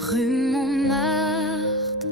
Rue Montmartre,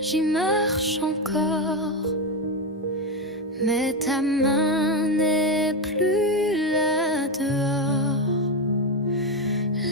j'y marche encore, mais ta main n'est plus là dehors.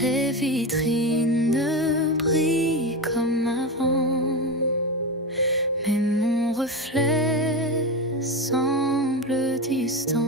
Les vitrines brillent comme avant, mais mon reflet semble distant.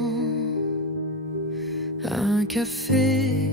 Un café,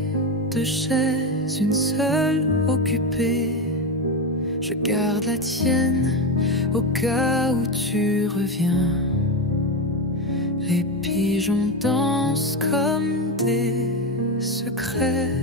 deux chaises, une seule occupée. Je garde la tienne au cas où tu reviens. Les pigeons dansent comme des secrets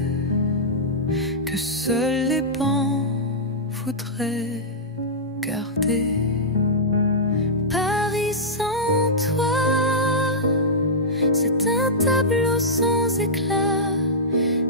que seuls les bancs voudraient garder. Paris sans toi, c'est un tableau sans éclat,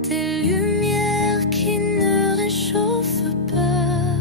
des lumières qui ne réchauffent pas.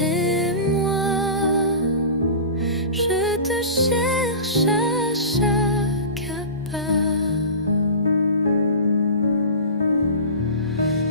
Et moi, je te cherche à chaque pas.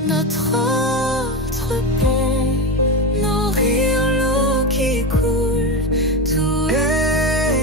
Notre autre pont, nos rires, l'eau qui coule, tout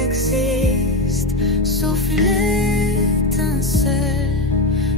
existe sauf l'étincelle.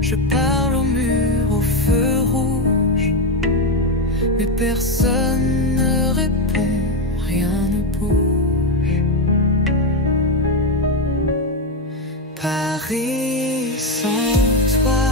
Je parle au mur, au feu rouge, mais personne ne répond, rien ne bouge. Paris sans toi,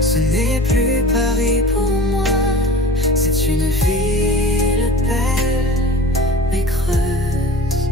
ce n'est plus Paris pour moi. C'est une ville belle mais creuse,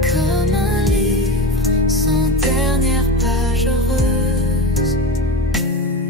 comme un livre sans dernière page heureuse.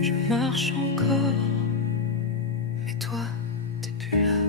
Je marche encore, mais toi, t'es plus là.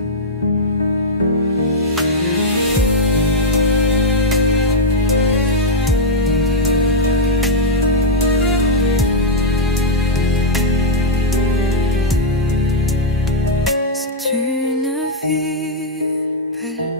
C'est une ville belle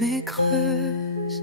mais creuse,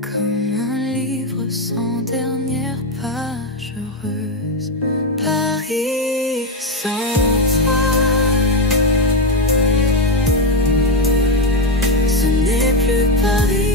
comme un livre sans dernière page heureuse. Paris sans toi, ce n'est plus Paris.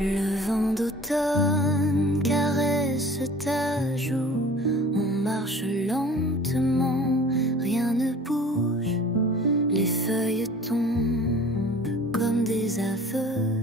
Le vent d'automne caresse ta joue, on marche lentement, rien ne bouge. Les feuilles tombent comme des aveux,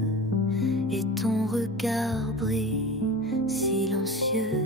et ton regard brille silencieux.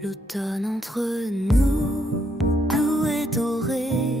L'automne entre nous, doux et doré,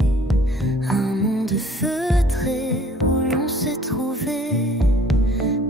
un monde feutré où l'on s'est trouvé.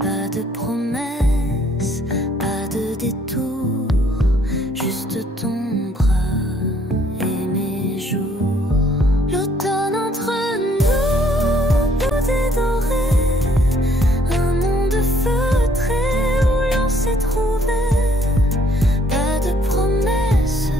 Pas de promesses, pas de détour, juste ton bras et mes jours. L'automne entre nous, doux et doré, un monde feutré où l'on s'est trouvé. Pas de promesses,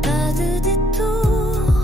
pas de détour,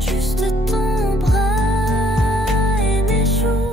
juste ton bras et mes jours.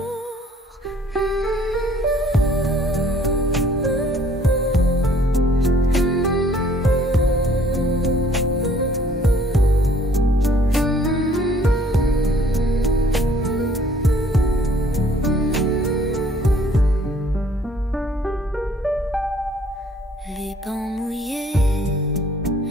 Les bancs mouillés,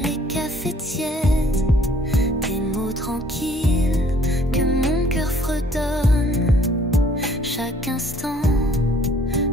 les cafés tièdes, des mots tranquilles que mon cœur fredonne. Chaque instant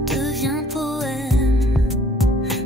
devient poème,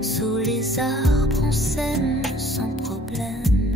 sous les arbres on s'aime sans problème.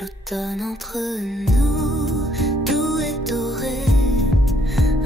L'automne entre nous, doux et doré,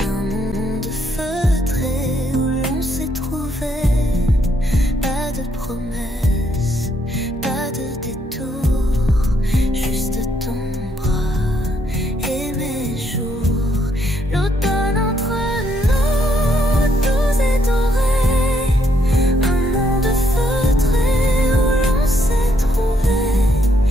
un monde feu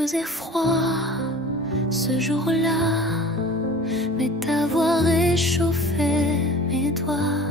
faisait froid ce jour-là, mais ta voix réchauffait mes doigts.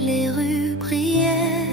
Les rues brillaient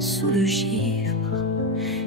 sous le givre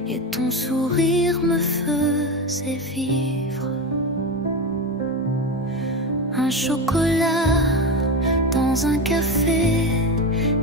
et ton sourire me faisait vivre. Un chocolat dans un café,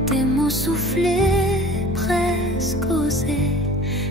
des mots soufflés, presque osés.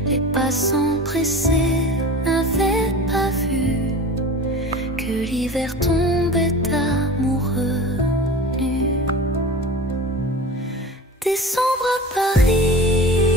Les passants pressés n'avaient pas vu que l'hiver tombait amoureux nu. Décembre à Paris,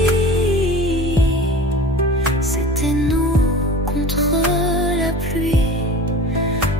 c'était nous contre la pluie.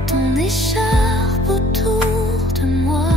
Ton écharpe autour de moi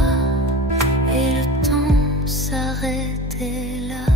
et le temps s'arrêtait là.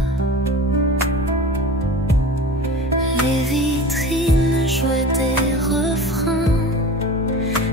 Les vitrines jouaient des refrains,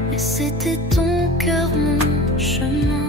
mais c'était ton cœur, mon chemin.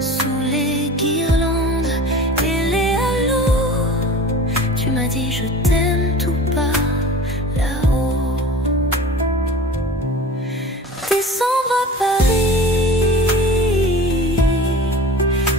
Sous les guirlandes et les halos, tu m'as dit je t'aime tout bas là-haut. Décembre à Paris,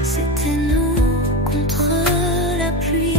c'était nous contre la pluie.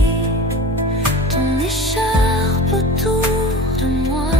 Ton écharpe autour de moi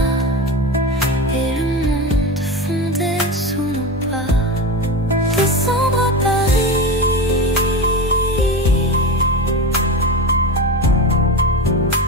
et le monde fondait sous nos pas. Décembre à Paris,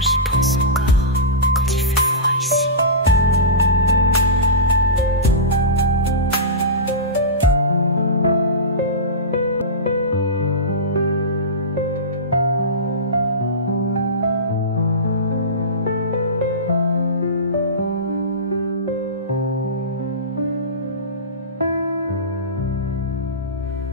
j'y pense encore quand il fait froid ici.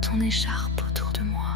Ton écharpe autour de moi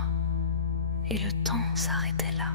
et le temps s'arrêtait là.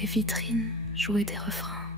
Les vitrines jouaient des refrains,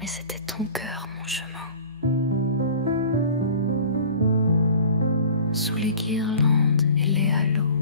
mais c'était ton cœur, mon chemin. Sous les guirlandes et les halos,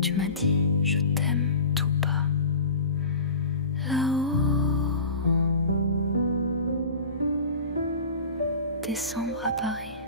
tu m'as dit je t'aime tout bas là-haut. Décembre à Paris,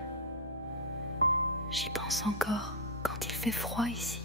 j'y pense encore quand il fait froid ici.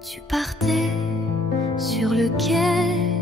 Tu partais sur le quai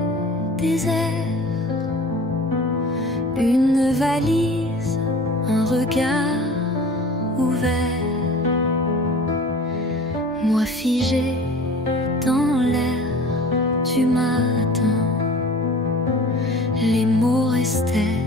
désert, une valise, un regard ouvert. Moi figé dans l'air du matin, les mots restaient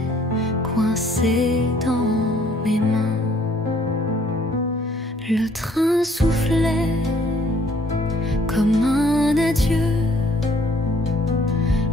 coincés dans mes mains. Le train soufflait comme un adieu,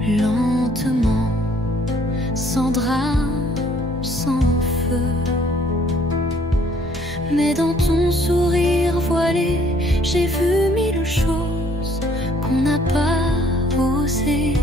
lentement, sans drame, sans feu. Mais dans ton sourire voilé, j'ai vu mille choses qu'on n'a pas osé.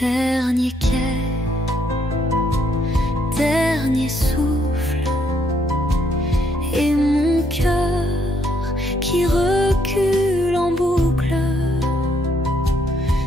Dernier quai, dernier souffle, et mon cœur qui recule en boucle.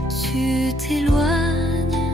Tu t'éloignes,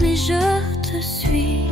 mais je te suis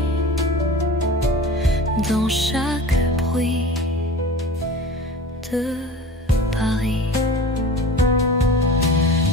dans chaque bruit de Paris.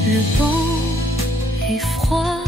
Le vent est froid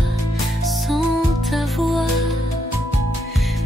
sans ta voix,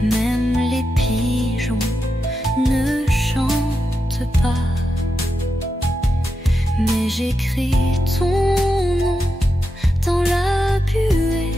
même les pigeons ne chantent pas. Mais j'écris ton nom dans la buée,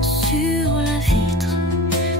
sur la vitre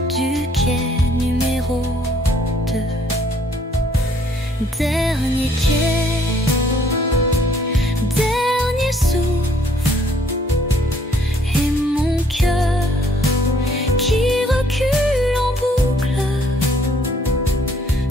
du quai numéro 2. Dernier quai, dernier souffle, et mon cœur qui recule en boucle.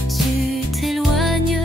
Tu t'éloignes,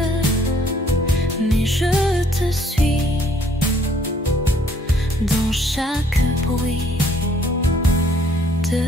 mais je te suis dans chaque bruit de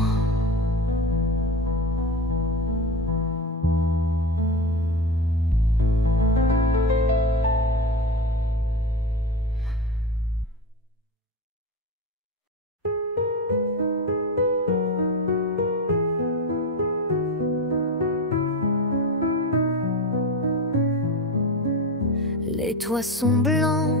Les toits sont blancs,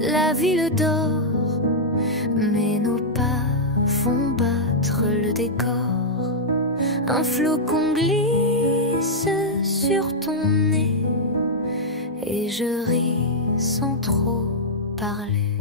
la ville dort, mais nos pas font battre le décor. Un flocon glisse sur ton nez et je ris sans trop parler.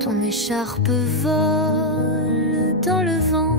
Ton écharpe vole dans le vent,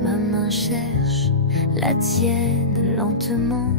ma main cherche la tienne lentement.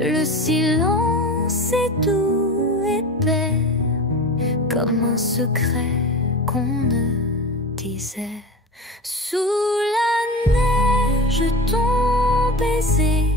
Le silence est doux, épais, comme un secret qu'on ne disait. Sous la neige, ton baiser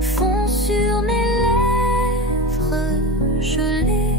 fond sur mes lèvres gelées.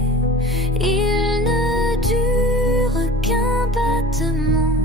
Il ne dure qu'un battement,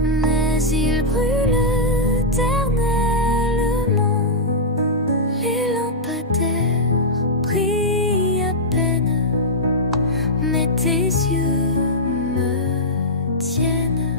mais il brûle éternellement. Les lampadaires brillent à peine, mais tes yeux me tiennent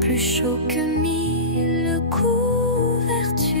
plus chaud que 1000 couvertures.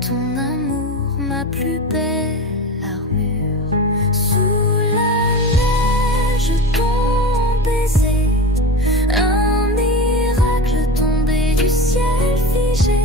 Ton amour, ma plus belle armure. Sous la neige, ton baiser, un miracle tombé du ciel figé.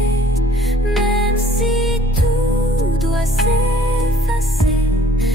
Même si tout doit s'effacer,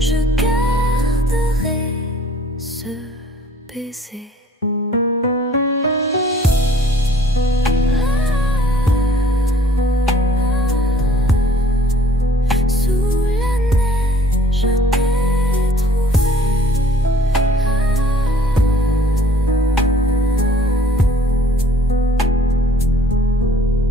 je garderai ce baiser.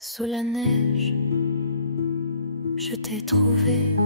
Sous la neige, je t'ai trouvé.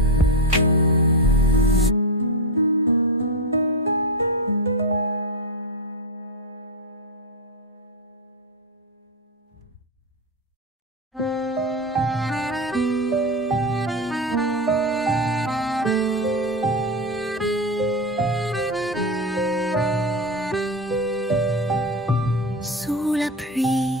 Sous la pluie,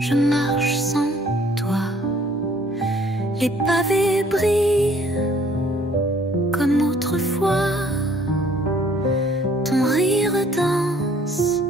je marche sans toi. Les pavés brillent comme autrefois. Ton rire danse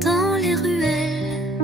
dans les ruelles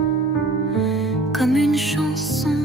comme une chanson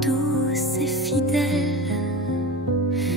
douce et fidèle.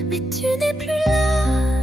Mais tu n'es plus là,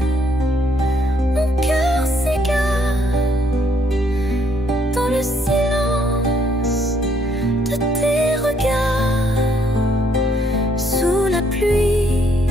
mon cœur s'égare dans le silence de tes regards. Sous la pluie,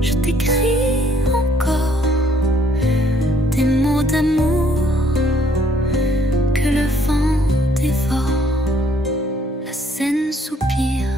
je t'écris encore des mots d'amour que le vent dévore. La Seine soupire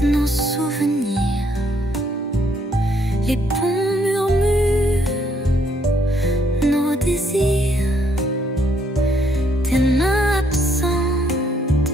nos souvenirs, les ponts murmurent nos désirs. Tes mains absentes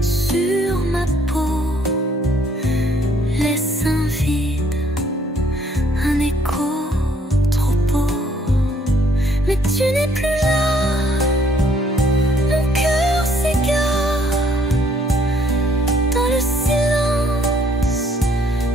sur ma peau laissent un vide, un écho trop beau. Mais tu n'es plus là, mon cœur s'égare dans le silence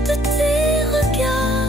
de tes regards.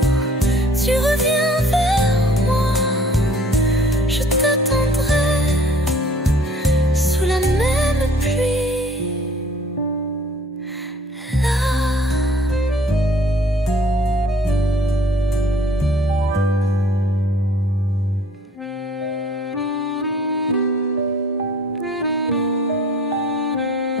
Et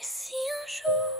si un jour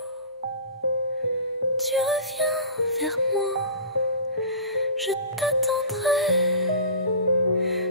tu reviens vers moi, je t'attendrai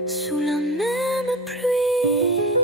sous la même pluie.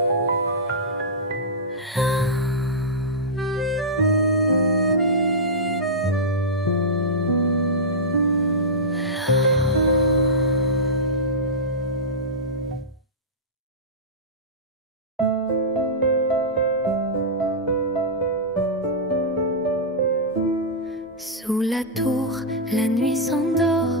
Sous la tour, la nuit s'endort.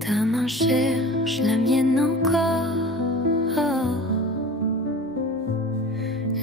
Ta main cherche la mienne encore.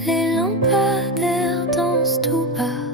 Les lampadaires dansent tout bas,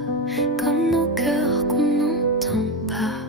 comme nos cœurs qu'on n'entend pas.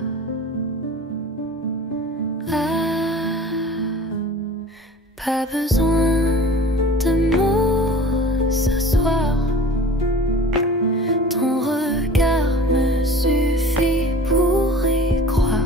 Ah, pas besoin de mots ce soir. Ton regard me suffit pour y croire.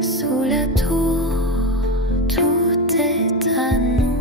Sous la tour, tout est à nous.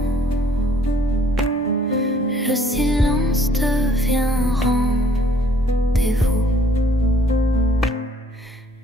Le silence devient rendez-vous.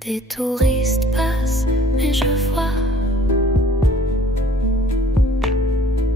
Des touristes passent, mais je vois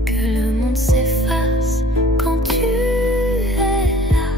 que le monde s'efface quand tu es là.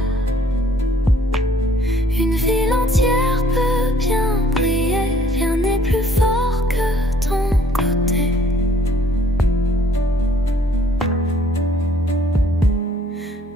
Une ville entière peut bien briller, rien n'est plus fort que ton côté.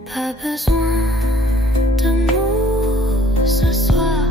Pas besoin de mots ce soir.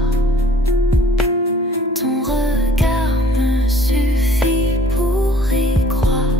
Ton regard me suffit pour y croire.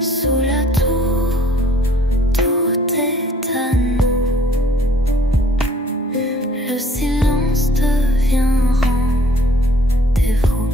Sous la tour, tout est à nous. Le silence devient rendez-vous.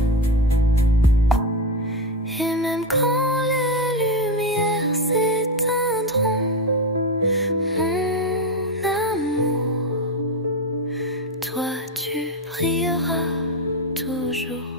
Et même quand les lumières s'éteindront, mon amour, toi tu brilleras toujours.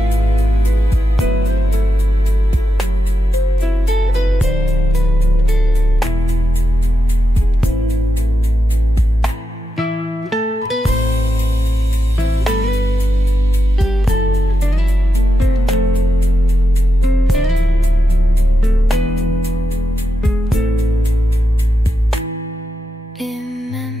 Et même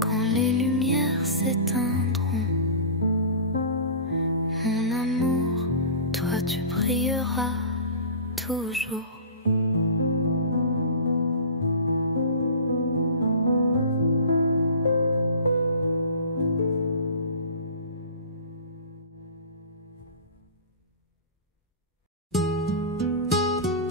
quand les lumières s'éteindront, mon amour, toi tu brilleras toujours.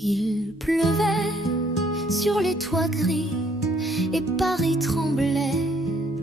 Il pleuvait sur les toits gris et Paris tremblait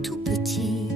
tout petit.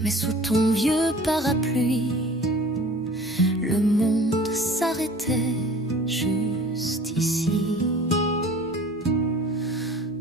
Mais sous ton vieux parapluie, le monde s'arrêtait juste ici.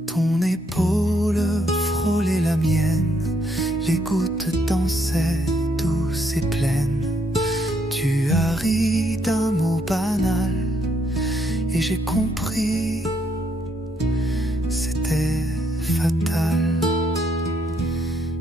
Ton épaule frôlait la mienne, les gouttes dansaient douces et pleines. Tu as ri d'un mot banal et j'ai compris, c'était fatal.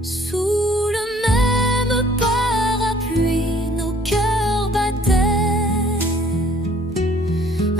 Sous le même parapluie, nos cœurs battaient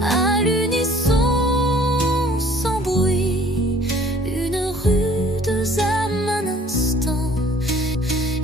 à l'unisson, sans bruit. Une rude âme un instant,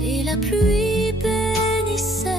et la pluie bénissait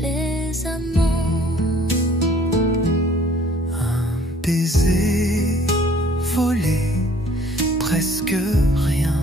les amants. Un baiser volé, presque presque rien,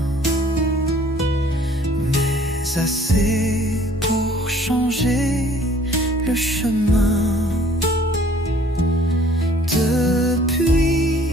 mais assez pour changer le chemin. Depuis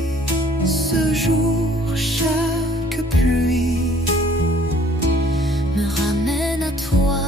ce jour, chaque pluie me ramène à toi,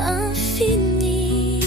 infini.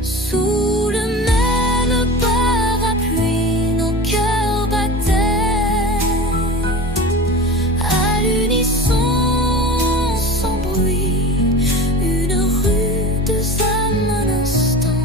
Sous le même parapluie, nos cœurs battaient à l'unisson, sans bruit. Une rude âme un instant,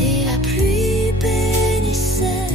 et la pluie bénissait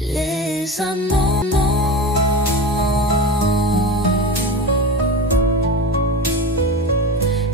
les amants.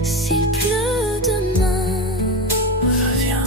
S'il pleut demain, reviens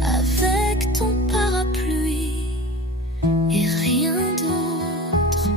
avec ton parapluie et rien d'autre.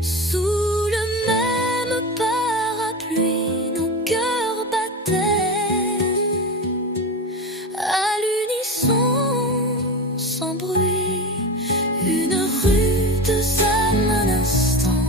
Sous le même parapluie, nos cœurs battaient à l'unisson, sans bruit. Une rude âme un instant,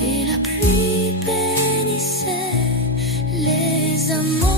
et la pluie bénissait les amants.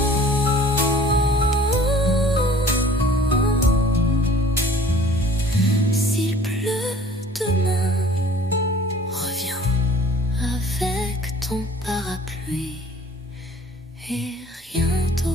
S'il pleut demain, reviens avec ton parapluie et rien d'autre.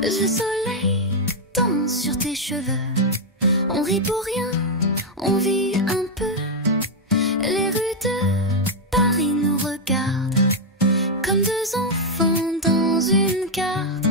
Le soleil danse sur tes cheveux, on rit pour rien, on vit un peu. Les rues de Paris nous regardent comme deux enfants dans une carte.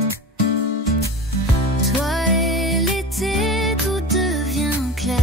Toi et l'été, tout devient clair.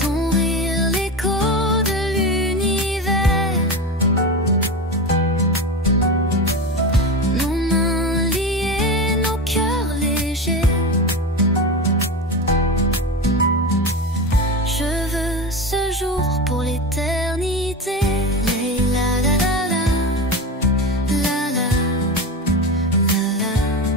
Ton rire, l'écho de l'univers. Nos mains liées, nos cœurs légers.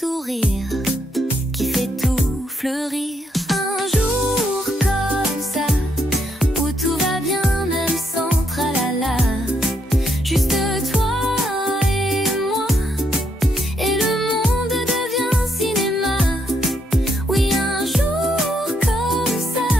sourire qui fait tout fleurir. Un jour comme ça, où tout va bien même sans tralala. Juste toi et moi, et le monde devient cinéma. Oui, un jour comme ça,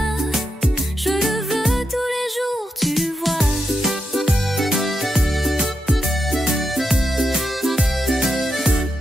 je le veux tous les jours, tu vois.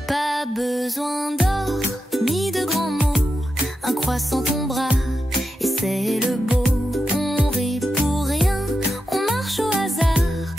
Pas besoin d'or ni de grands mots, un croissant ton bras et c'est le beau. On rit pour rien, on marche au hasard,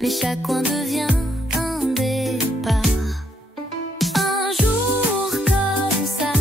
mais chaque coin devient un départ. Un jour comme ça,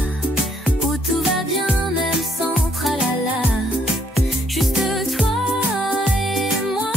où tout va bien même sans tralala. Juste toi et moi,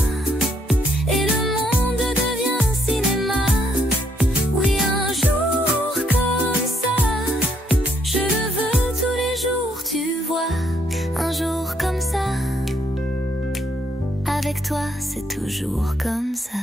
et le monde devient cinéma. Oui, un jour comme ça, je le veux tous les jours, tu vois. Un jour comme ça, avec toi c'est toujours comme ça.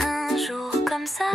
Un jour comme ça,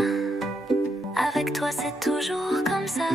avec toi c'est toujours comme ça.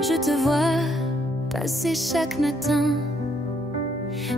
Je te vois passer chaque matin,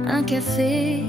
un café,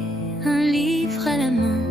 un livre à la main.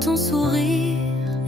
Ton sourire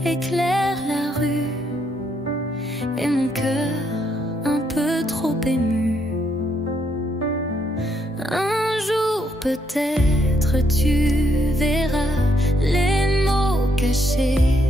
éclaire la rue et mon cœur un peu trop ému. Un jour peut-être tu verras les mots cachés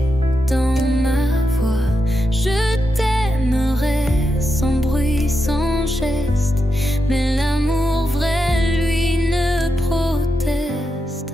dans ma voix. Je t'aimerai sans bruit, sans geste, mais l'amour vrai, lui, ne proteste.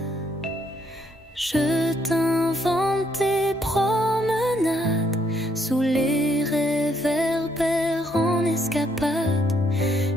Je t'invente des promenades sous les réverbères en escapade.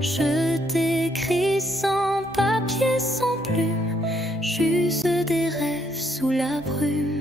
Je t'écris sans papier, sans plume, juste des rêves sous la brume.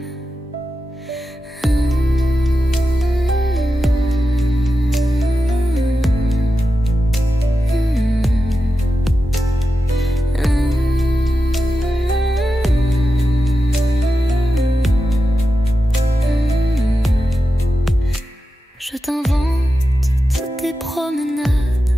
Je t'invente toutes tes promenades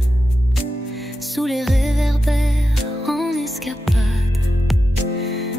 sous les réverbères en escapade.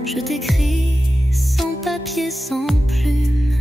Je t'écris sans papier, sans plume,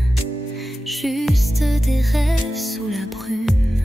juste des rêves sous la brume.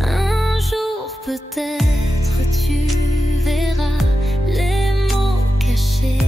Un jour peut-être tu verras les mots cachés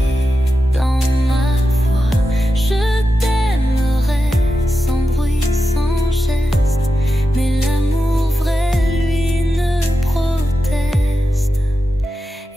dans ma voix. Je t'aimerai sans bruit, sans geste, mais l'amour vrai, lui, ne proteste.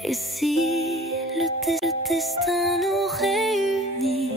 Et si le destin nous réunit,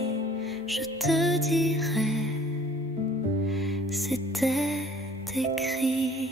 je te dirai, c'était écrit.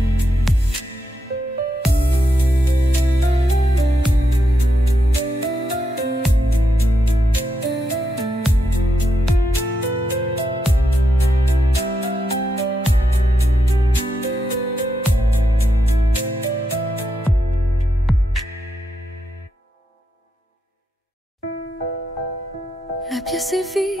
pièce est vide,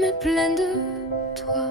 mais pleine de toi.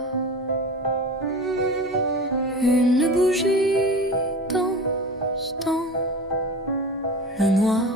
Une bougie danse dans le noir.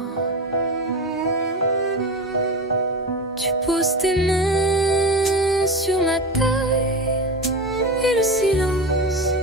Tu poses tes mains sur ma taille et le silence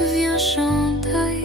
devient chandail.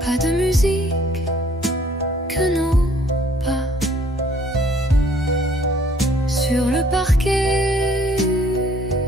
Pas de musique que nos pas sur le parquet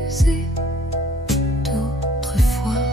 usé d'autrefois.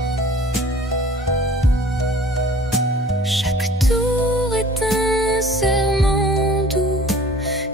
Chaque tour est un serment doux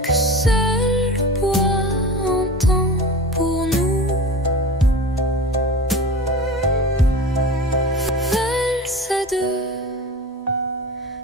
que seul le bois entend pour nous. Valse à deux,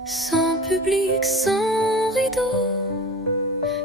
sans public, sans rideau,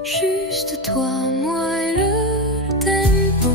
juste toi, moi et le tempo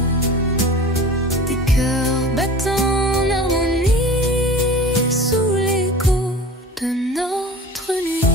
des cœurs battant en harmonie sous l'écho de notre nuit.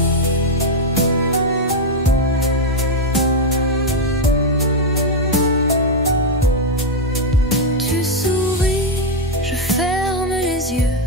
Tu souris, je ferme les yeux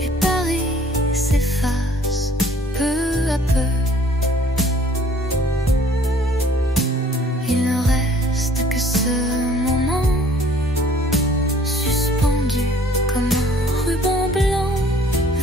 et Paris s'efface peu à peu. Il ne reste que ce moment suspendu comme un ruban blanc.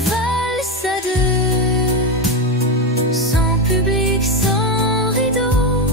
Valse à deux, sans public, sans rideau,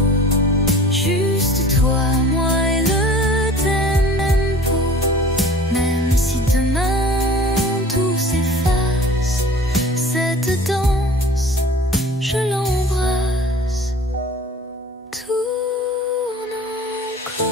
juste toi, moi et le tempo. Même si demain tout s'efface, cette danse, je l'embrasse. Tourne encore,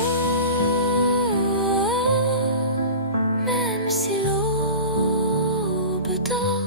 même si l'aube dort.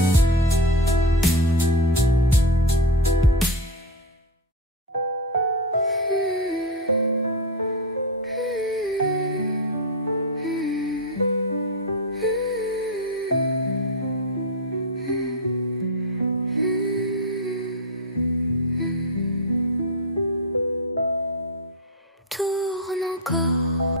Tourne encore,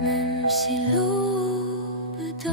même si l'aube dort.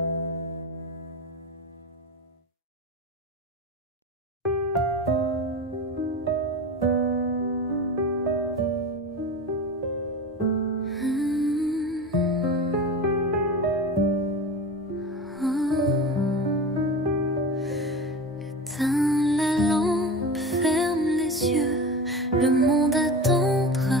Éteins la lampe, ferme les yeux, le monde attendra,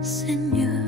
c'est mieux.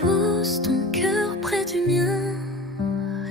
Pose ton cœur près du mien,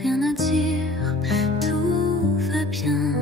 rien à dire, tout va bien.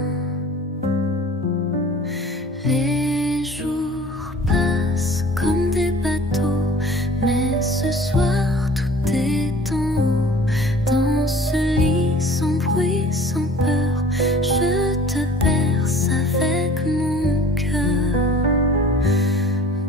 Les jours passent comme des bateaux, mais ce soir tout est en haut. Dans ce lit sans bruit, sans peur, je te berce avec mon cœur.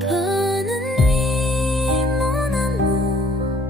Bonne nuit, mon amour,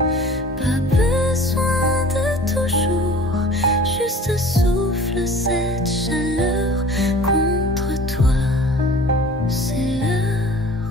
pas besoin de toujours, juste souffle cette chaleur contre toi, c'est l'heure.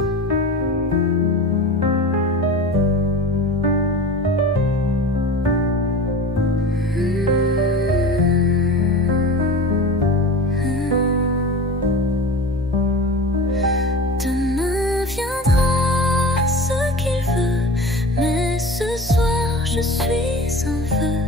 Demain viendra ce qu'il veut, mais ce soir je suis un vœu,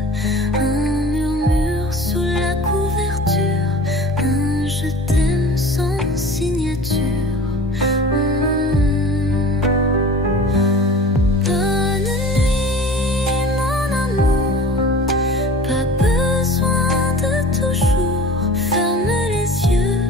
un murmure sous la couverture, un je t'aime sans signature. Bonne nuit, mon amour, pas besoin de toujours, ferme les yeux,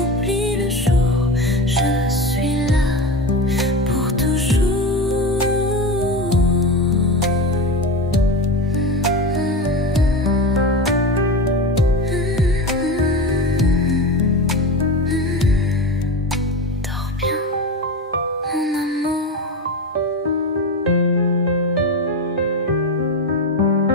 oublie le jour, je suis là pour toujours.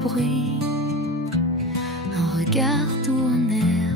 bruit, un regard doux, un air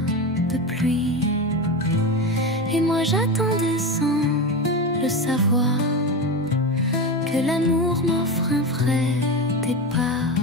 de pluie. Et moi j'attendais sans le savoir que l'amour m'offre un vrai départ.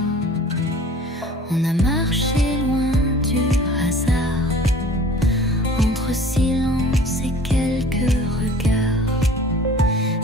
On a marché loin du hasard, entre silence et quelques regards.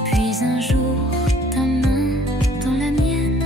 Puis un jour, ta main dans la mienne,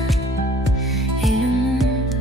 et le monde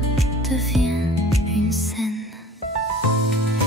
devient une scène.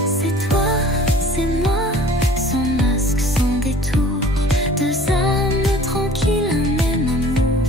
C'est toi, c'est moi, sans masque, sans détour, deux âmes tranquilles, un même amour.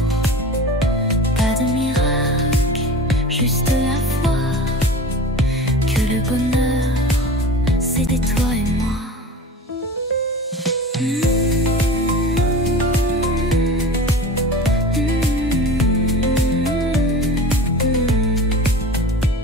Pas de miracle, juste la foi que le bonheur, c'était toi et moi.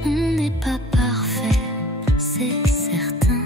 On n'est pas parfait, c'est certain,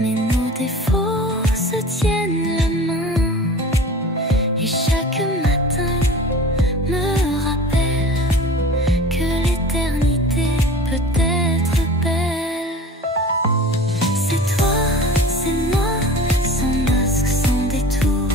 mais nos défauts se tiennent la main. Et chaque matin me rappelle que l'éternité peut être belle. C'est toi, c'est moi, sans masque, sans détour,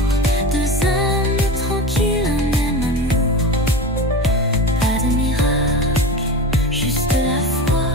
deux âmes tranquilles, un même amour. Pas de miracle, juste la foi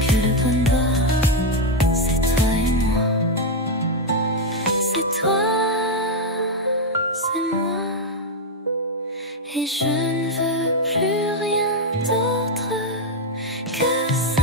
que le bonheur, c'est toi et moi. C'est toi, c'est moi, et je ne veux plus rien d'autre que ça.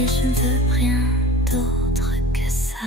Et je ne veux rien d'autre que ça.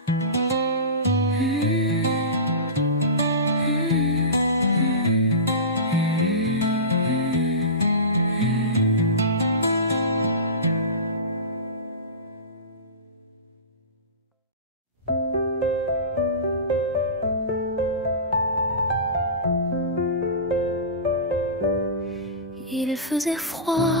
Il faisait froid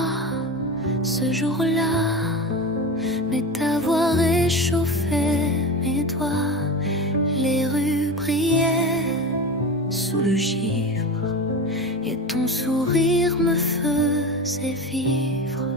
ce jour-là, mais ta voix réchauffait mes doigts. Les rues brillaient sous le givre, et ton sourire me faisait vivre.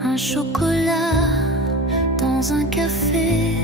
Un chocolat dans un café,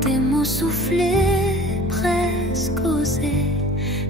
des mots soufflés, presque osés.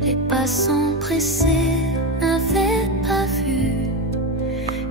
Les passants pressés n'avaient pas vu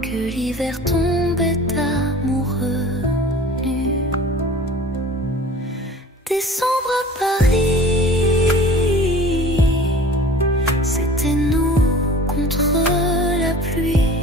que l'hiver tombait amoureux nu. Décembre à Paris, c'était nous contre la pluie.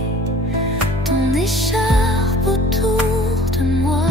Ton écharpe autour de moi,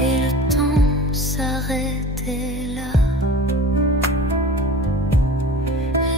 et le temps s'arrêtait là.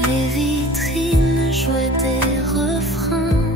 Les vitrines jouaient des refrains,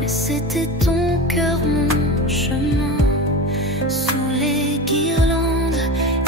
mais c'était ton cœur, mon chemin. Sous les guirlandes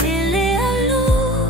et les halos,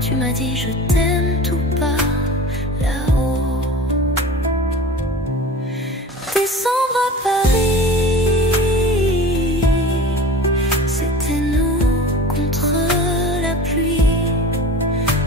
tu m'as dit je t'aime tout bas là-haut. Décembre à Paris, c'était nous contre la pluie.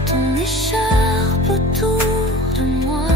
Ton écharpe autour de moi,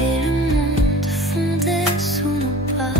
et le monde fondait sous nos pas.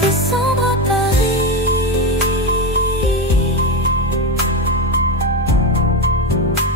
Décembre à Paris,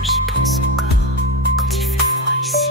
j'y pense encore quand il fait froid ici.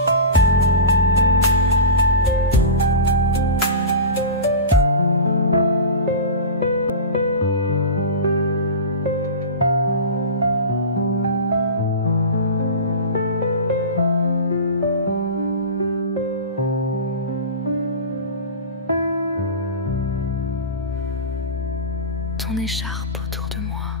Ton écharpe autour de moi,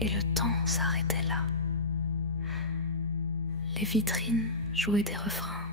et le temps s'arrêtait là. Les vitrines jouaient des refrains,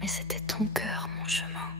mais c'était ton cœur, mon chemin.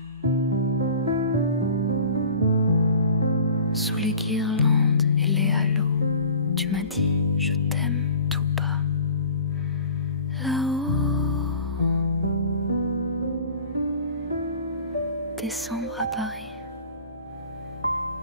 Sous les guirlandes tu m'as dit je t'aime tout bas. Là-haut, décembre à Paris.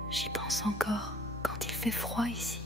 J'y pense encore quand il fait froid ici.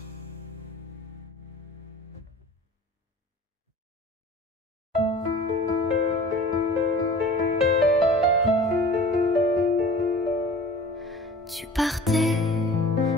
Tu partais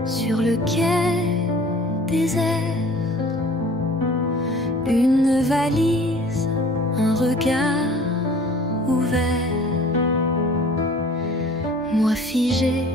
sur le quai désert, une valise, un regard ouvert, moi figé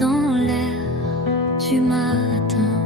dans l'air du matin,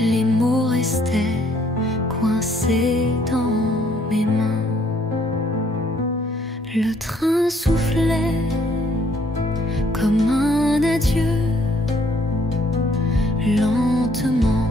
les mots restaient coincés dans mes mains, le train soufflait comme un adieu, lentement,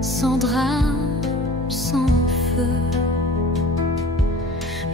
sans drame, sans feu.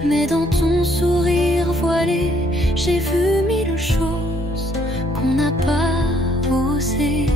Mais dans ton sourire voilé, j'ai vu mille choses qu'on n'a pas osé.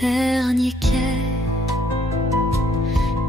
Dernier quai,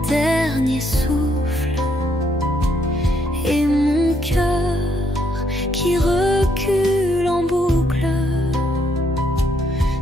dernier souffle, et mon cœur qui recule en boucle.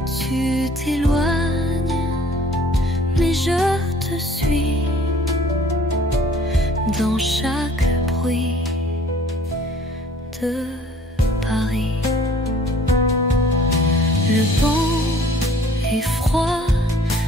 Tu t'éloignes, mais je te suis dans chaque bruit de Paris. Le vent est froid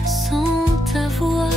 sans ta voix,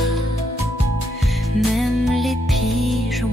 même les pigeons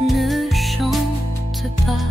ne chantent pas.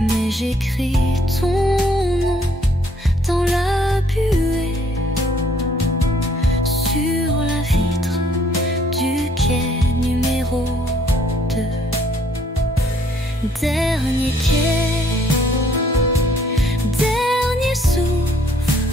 Mais j'écris ton nom dans la buée, sur la vitre du quai numéro 2. Dernier quai, dernier souffle,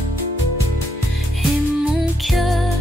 et mon cœur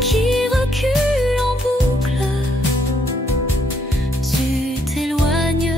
qui recule en boucle. Tu t'éloignes,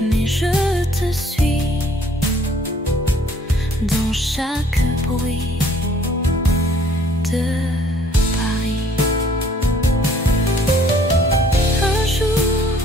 mais je te suis dans chaque bruit de Paris. Un jour,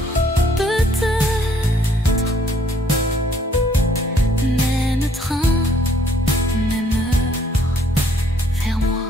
peut-être, même train, même heure, vers moi.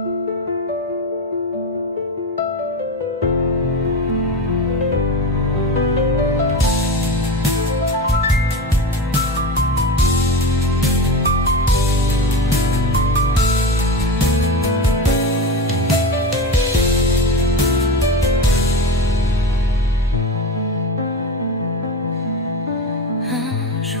Un jour,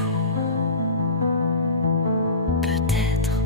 peut-être,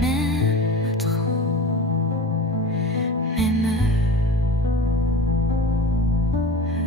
même train, même heure,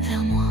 vers moi.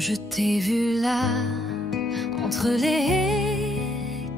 Je t'ai vu là, entre les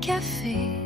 cafés,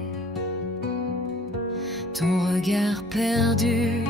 ton regard perdu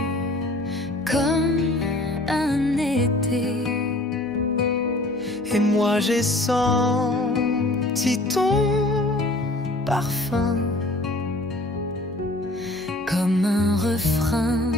comme un été. Et moi j'ai senti ton parfum Comme un refrain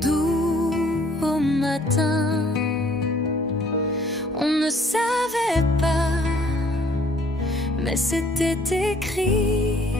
doux au matin. On ne savait pas, mais c'était écrit.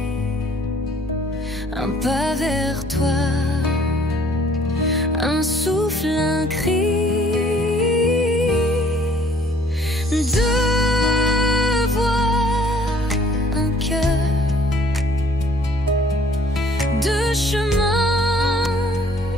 Un pas vers toi, un souffle, un cri. Deux voix, un cœur, deux chemins,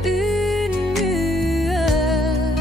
une lueur.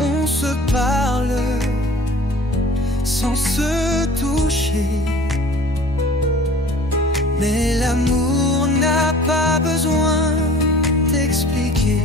On se parle sans se toucher, mais l'amour n'a pas besoin d'expliquer.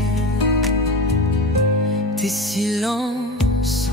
Tes silences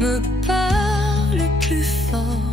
me parlent plus fort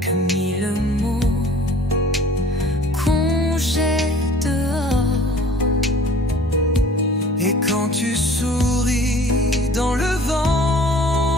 que mille mots qu'on jette dehors. Et quand tu souris dans le vent,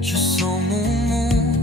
je sens mon monde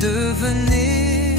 devenir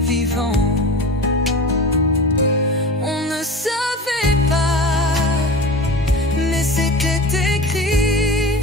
vivant. On ne savait pas, mais c'était écrit.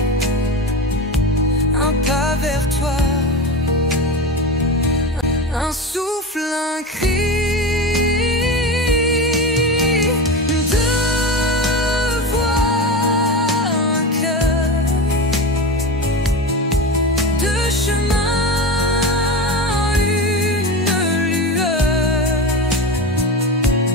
Un pas vers toi, un souffle, un cri.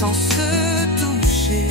Sans se toucher,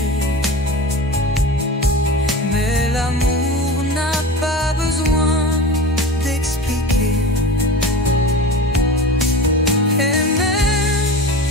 mais l'amour n'a pas besoin d'expliquer. Et même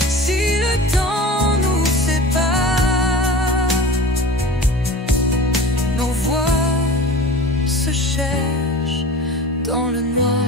si le temps nous sépare, nos voix se cherchent dans le noir.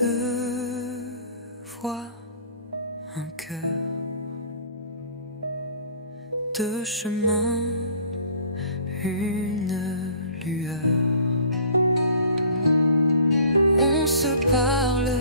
Deux voix, un cœur, deux chemins, une lueur. On se parle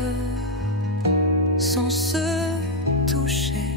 sans se toucher,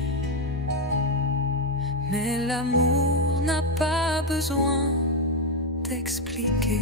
mais l'amour n'a pas besoin d'expliquer.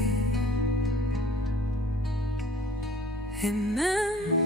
Et même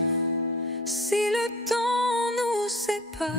si le temps nous sépare,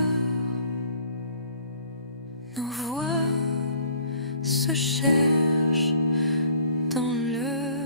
nos voix se cherchent dans le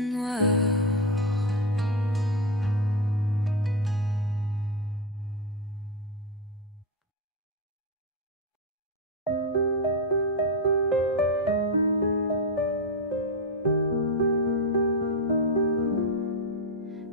noir.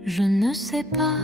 Je ne sais pas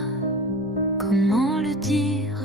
comment le dire,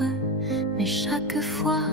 mais chaque fois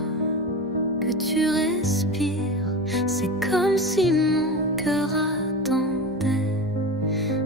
que tu respires, c'est comme si mon cœur attendait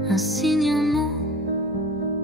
un signe, un mot,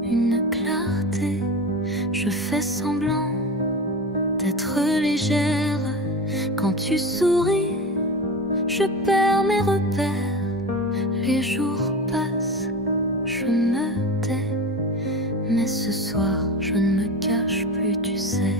une clarté. Je fais semblant d'être légère. Quand tu souris, je perds mes repères. Les jours passent, je me tais. Mais ce soir, je ne me cache plus, tu sais.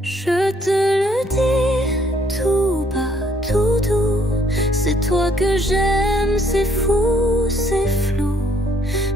Je te le dis tout bas, tout doux. C'est toi que j'aime, c'est fou, c'est flou.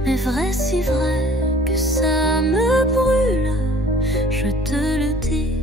Mais vrai, si vrai que ça me brûle. Je te le dis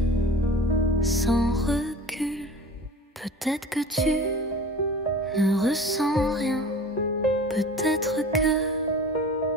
sans recul. Peut-être que tu ne ressens rien. Peut-être que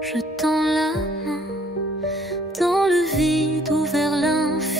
je tends la main dans le vide ou vers l'infini.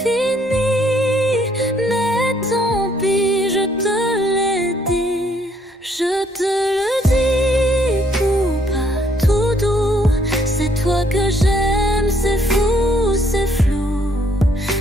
Mais tant pis, je te l'ai dit. Je te le dis tout bas, tout doux. C'est toi que j'aime, c'est fou, c'est flou.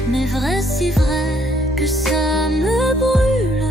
Mais vrai, si vrai que ça me brûle.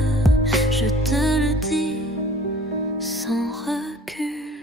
Je te le dis sans recul.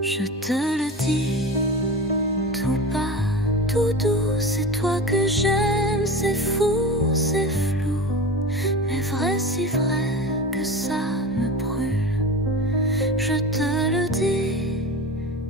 Je te le dis tout bas, tout doux. C'est toi que j'aime, c'est fou, c'est flou. Mais vrai, si vrai que ça me brûle. Je te le dis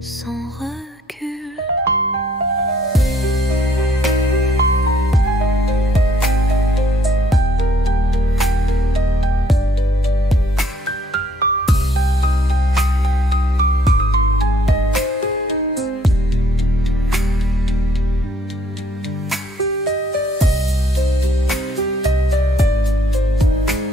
sans recul.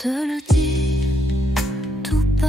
te le dis, tout bas,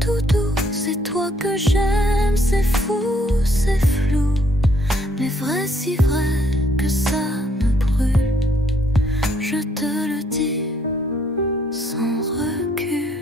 tout doux, c'est toi que j'aime, c'est fou, c'est flou, mais vrai, si vrai que ça me brûle, je te le dis sans recul.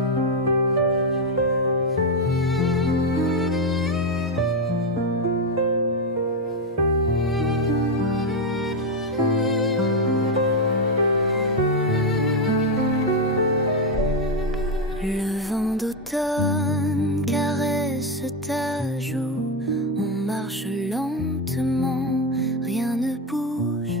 Le vent d'automne caresse ta joue, on marche lentement, rien ne bouge,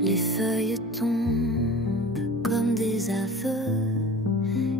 les feuilles tombent comme des aveux,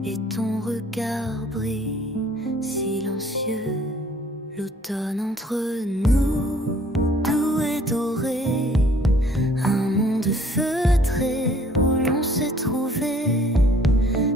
et ton regard brille silencieux. L'automne entre nous, doux et doré, un monde feutré où l'on s'est trouvé.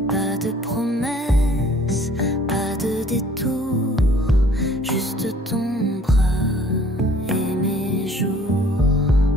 Pas de promesses, pas de détour, juste ton bras et mes jours.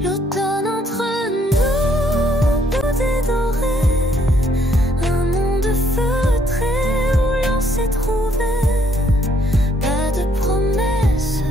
L'automne entre nous, doux et doré, un monde feutré où l'on s'est trouvé. Pas de promesses,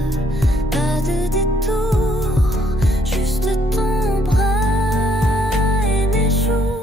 pas de détour, juste ton bras et mes jours.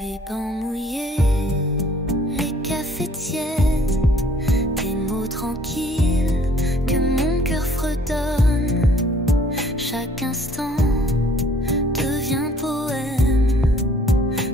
Les bancs mouillés, les cafés tièdes, des mots tranquilles que mon cœur fredonne. Chaque instant devient poème.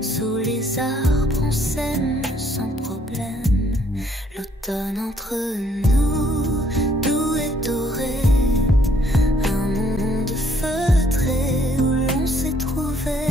Sous les arbres on s'aime sans problème. L'automne entre nous, doux et doré, un monde feutré où l'on s'est trouvé.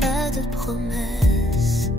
Pas de promesses,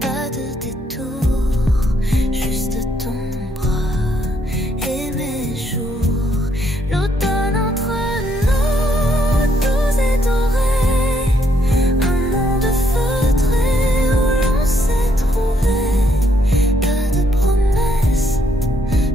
pas de détour, juste ton bras et mes jours. L'automne entre nous, doux et doré, un monde feutré où l'on s'est trouvé. Pas de promesses,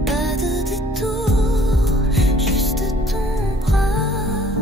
pas de détour, juste ton bras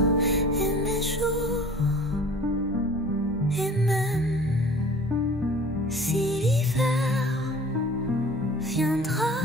et mes jours. Et même si l'hiver viendra,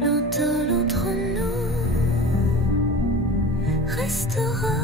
l'automne entre nous restera.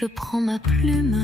Je prends ma plume,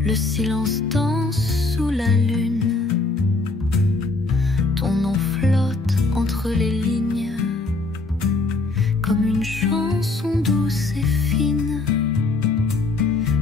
le silence danse sous la lune. Ton nom flotte entre les lignes, comme une chanson douce et fine.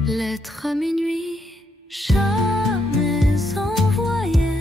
Lettre à minuit, jamais envoyée,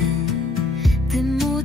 des mots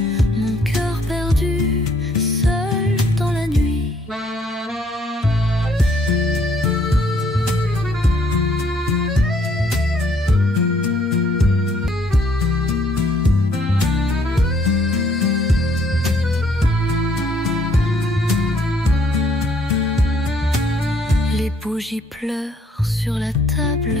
j'y pleure sur la table.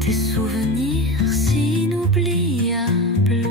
Tes souvenirs si inoubliables.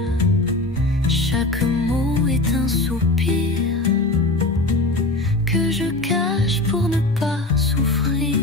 Chaque mot est un soupir que je cache pour ne pas souffrir.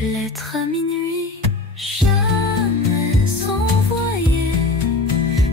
Lettre à minuit, jamais envoyé.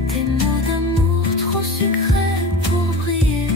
Des mots d'amour trop sucrés pour briller.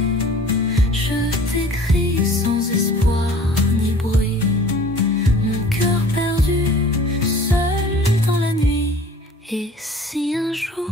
Je t'écris sans espoir ni bruit. Mon cœur perdu, seul dans la nuit. Et si un jour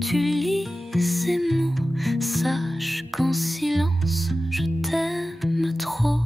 tu lis ces mots, sache qu'en silence je t'aime trop.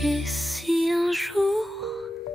Et si un jour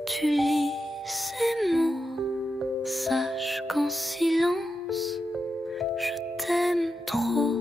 tu lis ces mots, sache qu'en silence je t'aime trop.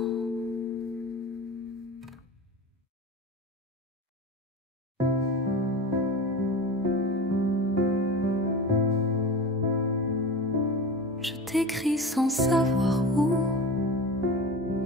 Je t'écris sans savoir où,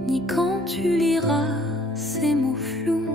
ni quand tu liras ces mots flous.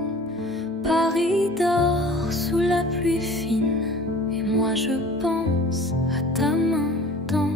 Paris dort sous la pluie fine, et moi je pense à ta main dans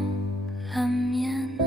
la mienne.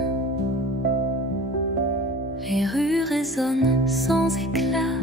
Les rues résonnent sans éclat,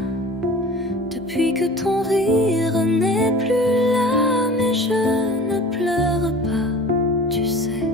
depuis que ton rire n'est plus là. Mais je ne pleure pas, tu sais.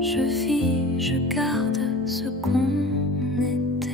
Je vis, je garde ce qu'on était.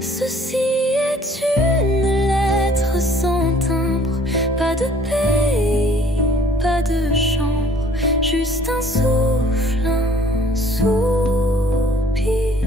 Ceci est une lettre sans timbre, pas de pays, pas de chambre, juste un souffle, un soupir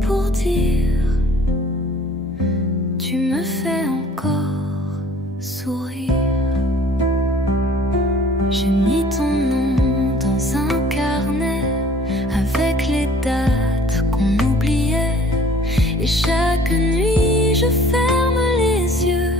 pour dire tu me fais encore sourire. J'ai mis ton nom dans un carnet avec les dates qu'on oubliait. Et chaque nuit je ferme les yeux,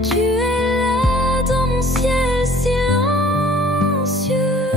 tu es là dans mon ciel silencieux.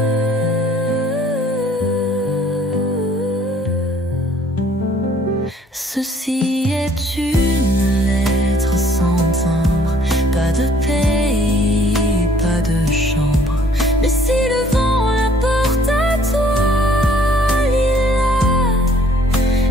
Ceci est une lettre sans timbre, pas de pays, pas de chambre. Mais si le vent la porte à toi, Lila,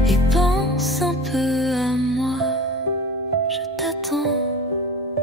et pense un peu à moi, je t'attends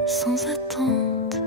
sans attente,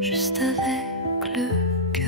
juste avec le cœur.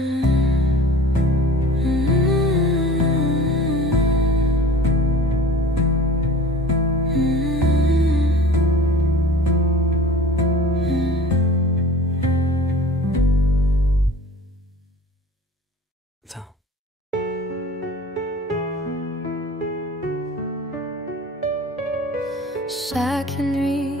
Chaque nuit,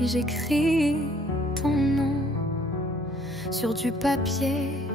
j'écris ton nom sur du papier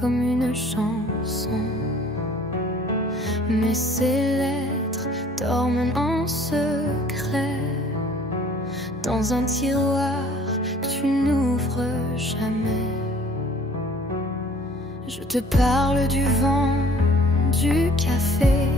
comme une chanson. Mais ces lettres dorment en secret dans un tiroir que tu n'ouvres jamais. Je te parle du vent, du café,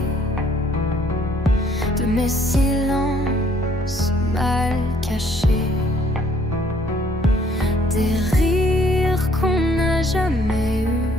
de mes silences mal cachés, des rires qu'on n'a jamais eus,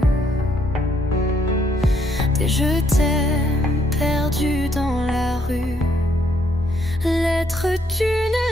des je t'aime perdus dans la rue. Lettres tu ne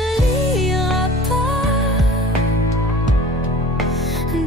liras pas,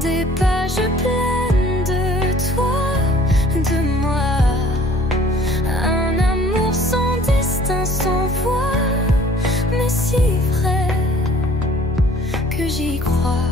des pages pleines de toi, de moi, un amour sans destin, sans voix, mais si vrai que j'y crois.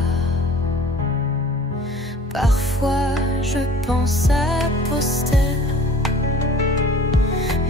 Parfois je pense à poster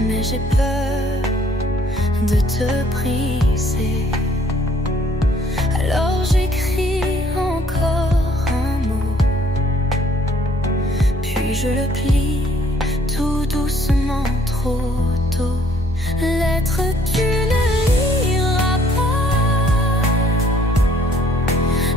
mais j'ai peur de te briser. Alors j'écris encore un mot, puis je le plie tout doucement, trop tôt. Lettre, tu ne liras pas.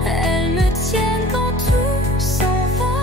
Elles me tiennent quand tout s'en va.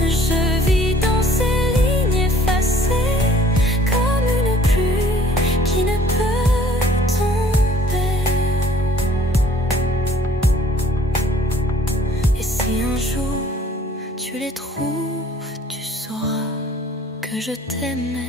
Je vis dans ces lignes effacées comme une pluie qui ne peut tomber. Et si un jour tu les trouves, tu sauras que je t'aimais.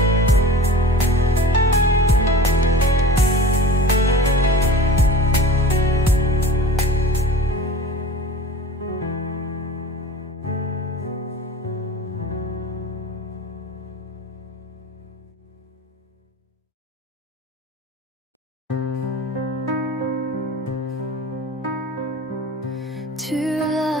Tu es là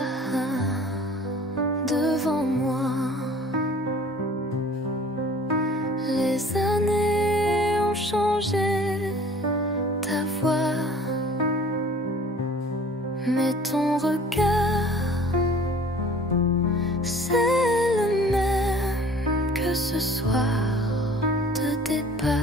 devant moi. Les années ont changé ta voix, mais ton regard, c'est le même que ce soir de départ.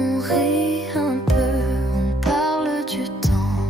On rit un peu, on parle du temps,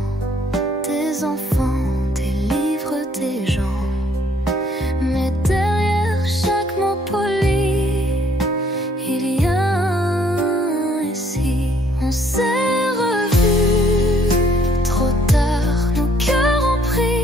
des enfants, des livres, des gens. Mais derrière chaque mot poli, il y a un récit. On s'est revus trop tard, nos cœurs ont pris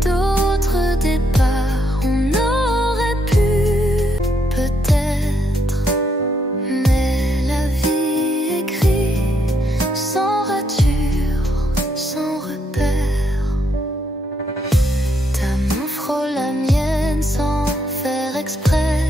d'autres départs. On aurait pu peut-être, mais la vie est grise, sans rature, sans repère. Ta main frôle la mienne sans faire exprès,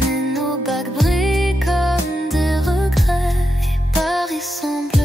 mais nos bagues brillent comme des regrets. Et Paris semble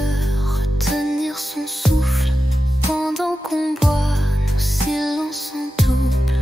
retenir son souffle pendant qu'on boit, nos silences en double.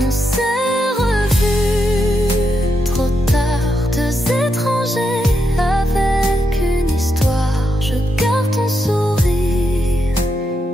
On s'est revus trop tard, deux étrangers avec une histoire. Je garde ton sourire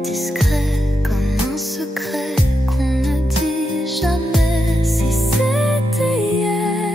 discret comme un secret qu'on ne dit jamais. Si c'était hier,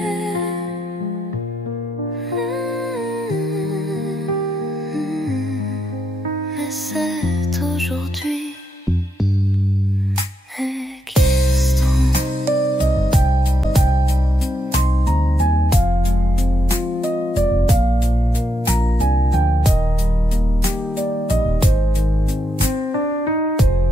mais c'est aujourd'hui. Existant.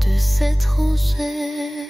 De s'étranger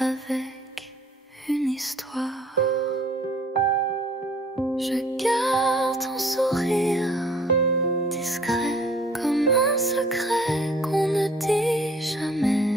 avec une histoire. Je garde ton sourire discret comme un secret qu'on ne dit jamais.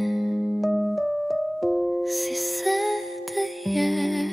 Si c'était hier,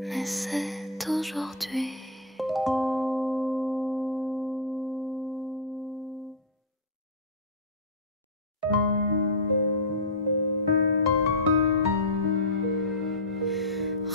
mais c'est aujourd'hui.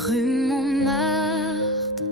Rue Montmartre,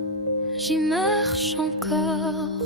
j'y marche encore,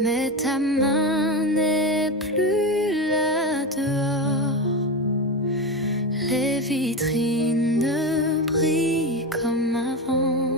mais ta main n'est plus là dehors. Les vitrines brillent comme avant,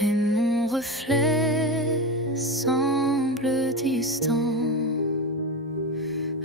mais mon reflet semble distant.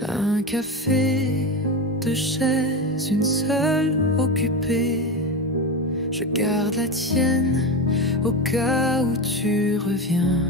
Un café, deux chaises, une seule occupée. Je garde la tienne au cas où tu reviens.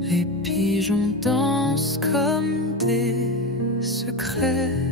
Les pigeons dansent comme des secrets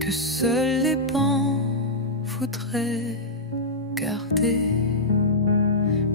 que seuls les bancs voudraient garder.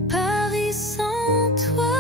Paris sans toi,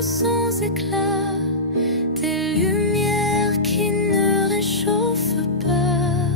sans éclat, des lumières qui ne réchauffent pas.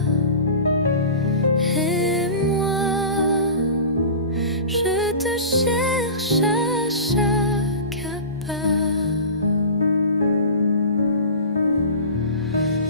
Et moi, je te cherche à chaque pas.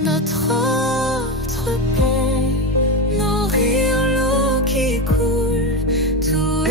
Notre autre pont nourrit l'eau qui coule. Tout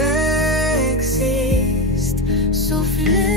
existe sauf l'étincelle.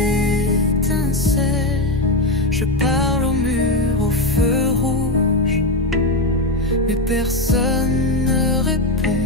Je parle au mur, au feu rouge, mais personne ne répond,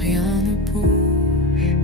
rien ne bouge.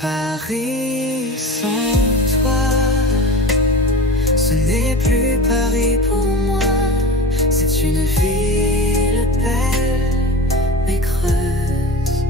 Paris sans toi, ce n'est plus Paris pour moi. C'est une ville belle mais creuse,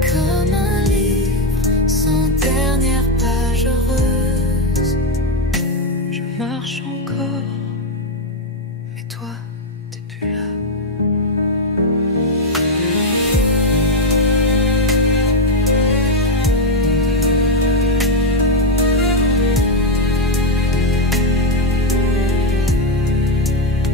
comme un livre sans dernière page heureuse. Je marche encore, mais toi, t'es plus là.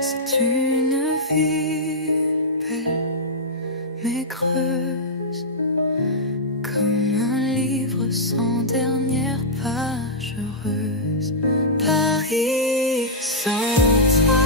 C'est une ville belle mais creuse, comme un livre sans dernière page heureuse. Paris sans toi,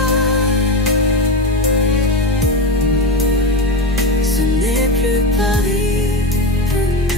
ce n'est plus Paris penaud.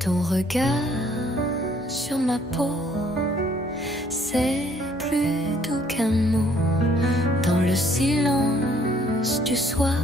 Ton regard sur ma peau, c'est plus doux qu'un mot. Dans le silence du soir,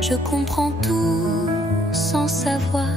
je comprends tout sans savoir.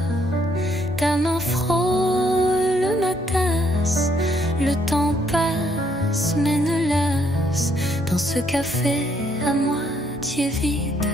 Ta main frôle ma tasse, le temps passe mais ne lasse. Dans ce café à moitié vide,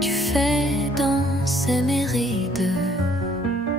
tu fais danser mes rides.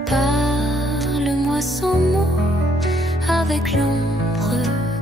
Parle-moi sans mots, avec l'ombre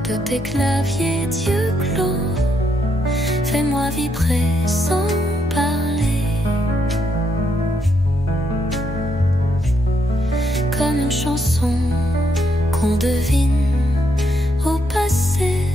de tes claviers d'yeux clos. Fais-moi vibrer sans parler, comme une chanson qu'on devine au passé.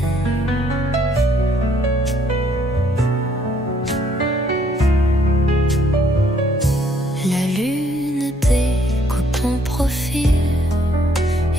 La lune découpe ton profil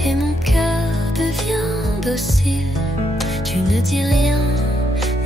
et mon cœur devient docile. Tu ne dis rien,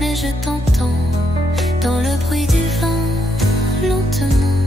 mais je t'entends dans le bruit du vent, lentement.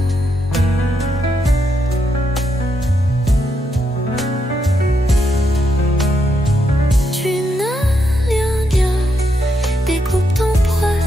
Tu n'as rien, découpe ton poids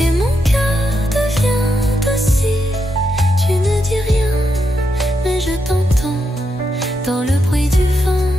et mon cœur devient docile. Tu ne dis rien, mais je t'entends dans le bruit du vent,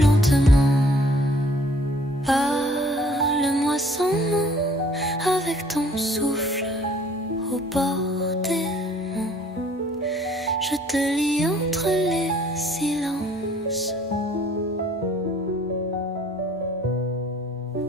lentement. Parle-moi sans mots, avec ton souffle au bord des mots. Je te lis entre les silences,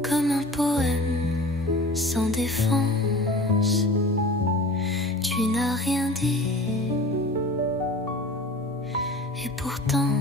comme un poème sans défense. Tu n'as rien dit, et pourtant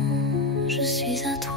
je suis à toi.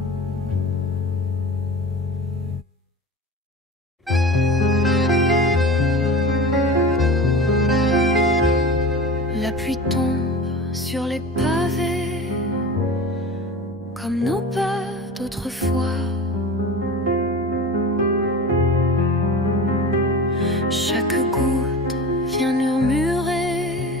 Chaque goutte vient murmurer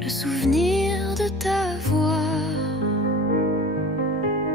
le souvenir de ta voix.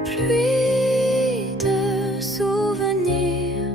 Pluie de souvenirs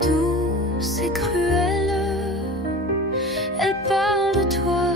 douces et cruels, elle parle de toi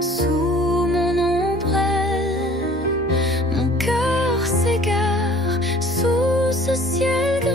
sous mon ombrelle. Mon cœur s'égare sous ce ciel gris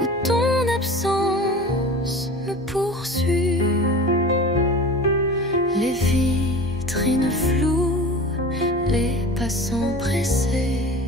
où ton absence me poursuit. Les vitrines floues, les passants pressés,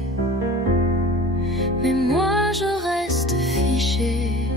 mais moi je reste figée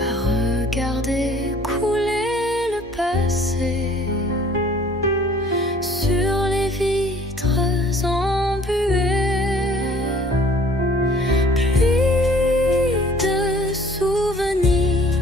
à regarder couler le passé sur les vitres embuées. Pluie de souvenirs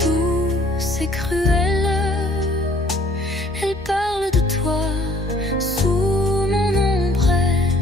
douces et cruels, elle parle de toi sous mon ombrelle.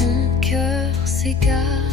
Mon cœur s'égare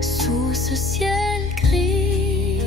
sous ce ciel gris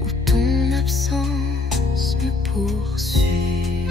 où ton absence me poursuit.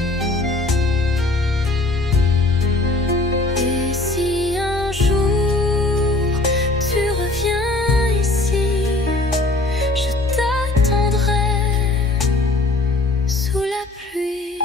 Et si un jour tu reviens ici, je t'attendrai sous la pluie.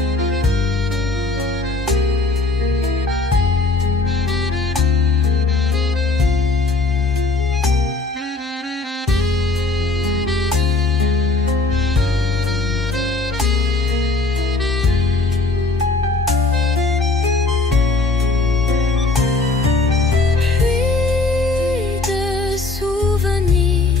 Pluie de souvenirs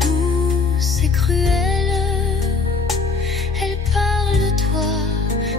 douces et cruels, elle parle de toi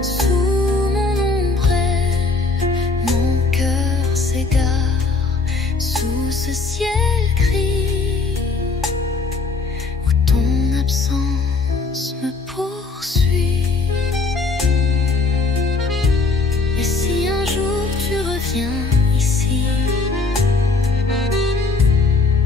sous mon ombrelle. Mon cœur s'égare sous ce ciel gris où ton absence me poursuit. Et si un jour tu reviens ici,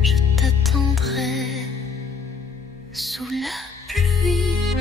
je t'attendrai sous la pluie.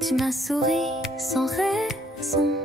Tu m'as souri sans raison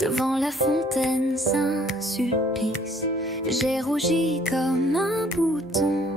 devant la fontaine Saint-Sulpice. J'ai rougi comme un bouton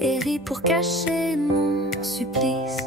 et ri pour cacher mon supplice.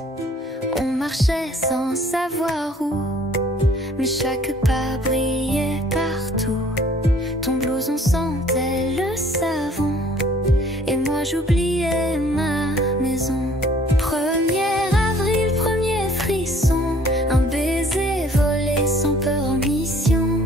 On marchait sans savoir où, mais chaque pas brillait partout. Ton blouson sentait le savon et moi j'oubliais ma maison. 1er avril, premier frisson, un baiser volé sans peur en mission.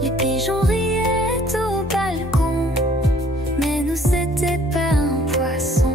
Les pigeons riaient au balcon, mais nous c'était pas un poisson.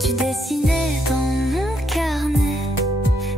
Tu dessinais dans mon carnet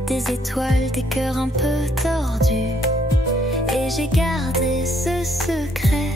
des étoiles, des cœurs un peu tordus, et j'ai gardé ce secret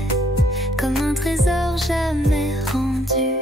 comme un trésor jamais rendu.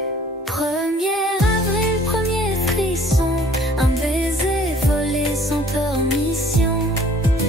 1er avril, premier frisson, un baiser volé sans peur en mission.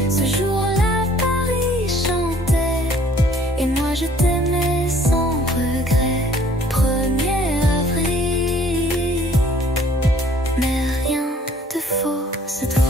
Ce jour-là, Paris chantait et moi je t'aimais sans regret. 1er avril, mais rien de faux cette fois.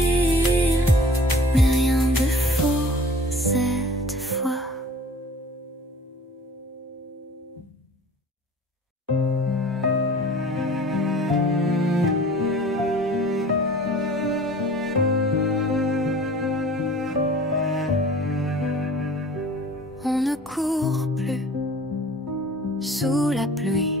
sous la pluie.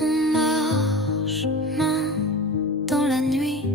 On marche main dans la nuit.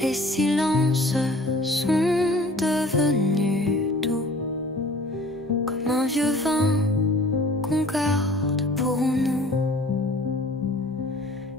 Les silences sont devenus doux, comme un vieux vin qu'on garde pour nous.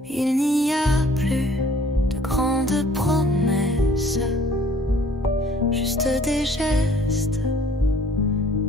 Il n'y a plus de grandes promesses, juste des gestes,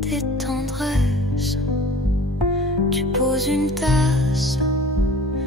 des tendresses. Tu poses une tasse,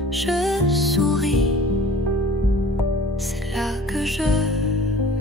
je souris. C'est là que je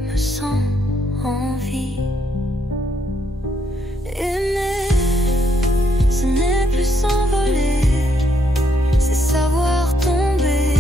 me sens en vie. Aimer, ce n'est plus s'envoler, c'est savoir tomber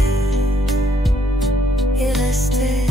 et rester.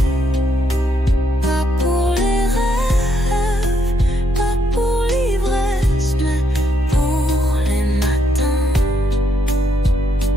Pas pour les rêves, pas pour l'ivresse, mais pour les matins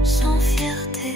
sans fierté.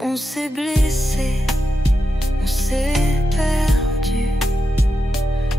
On s'est blessé, on s'est perdu,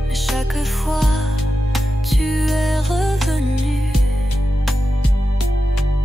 mais chaque fois tu es revenu.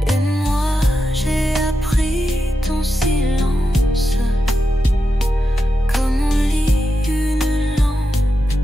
Et moi j'ai appris ton silence, comme on lit une lampe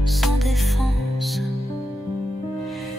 sans défense.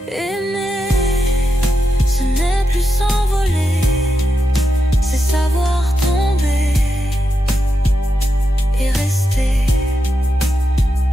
Aimer, ce n'est plus s'envoler, c'est savoir tomber et rester.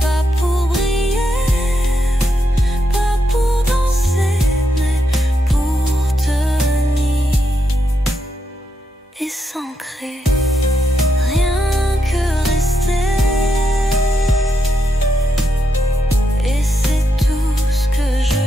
Pas pour briller, pas pour danser, mais pour tenir et s'ancrer. Rien que rester, et c'est tout ce que je veux.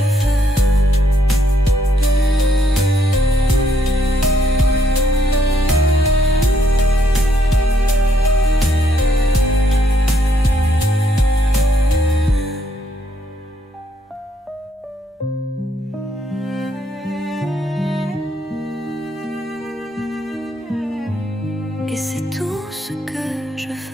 Et c'est tout ce que je veux.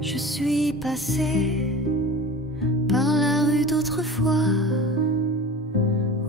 Je suis passée par la rue d'autrefois,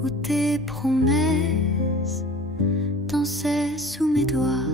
où tes promesses dansaient sous mes doigts.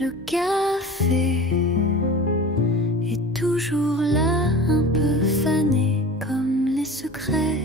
Le café est toujours là, un peu fané, comme les secrets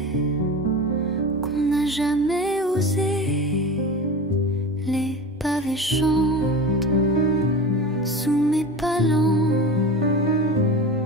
qu'on n'a jamais osé. Les pavés chantent sous mes palans,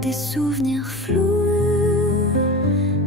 des souvenirs flous,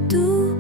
doux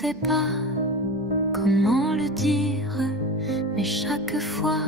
sais pas comment le dire, mais chaque fois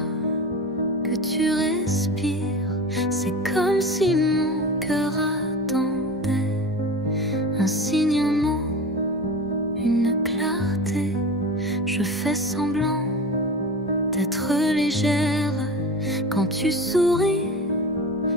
que tu respires, c'est comme si mon cœur attendait un signe, un mot, une clarté. Je fais semblant d'être légère. Quand tu souris,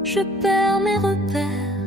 je perds mes repères.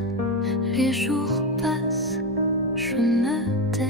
Les jours passent, je me tais,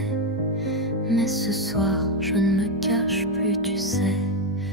mais ce soir je ne me cache plus, tu sais.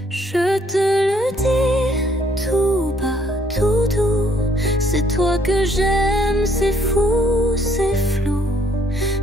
Je te le dis tout bas, tout doux, c'est toi que j'aime, c'est fou, c'est flou,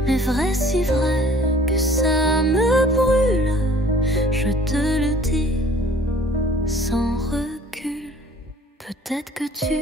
mais vrai, si vrai que ça me brûle. Je te le dis sans recul. Peut-être que tu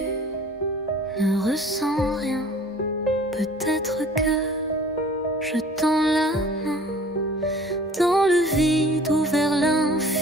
ne ressens rien, peut-être que je tends la main dans le vide ou vers l'infini.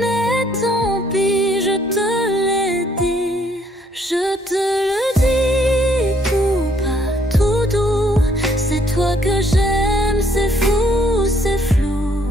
Mais tant pis, je te l'ai dit. Je te le dis tout bas, tout doux, c'est toi que j'aime, c'est fou, c'est flou,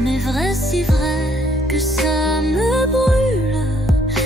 mais vrai, si vrai que ça me brûle.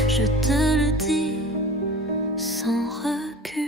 Je te le dis sans recul.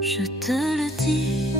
Je te le dis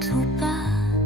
tout bas,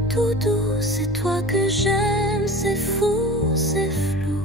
tout doux, c'est toi que j'aime, c'est fou, c'est flou,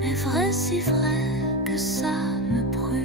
mais vrai, si vrai que ça me brûle.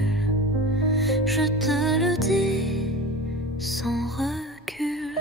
Je te le dis sans recul.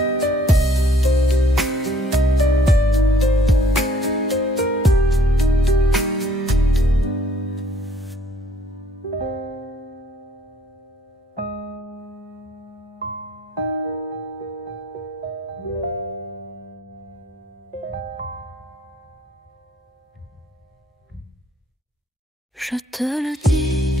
Je te le dis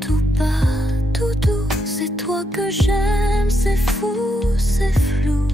tout bas, tout doux, c'est toi que j'aime, c'est fou, c'est flou,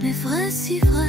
mais vrai, si vrai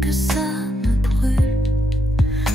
que ça me brûle.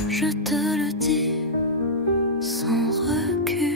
Je te le dis sans recul.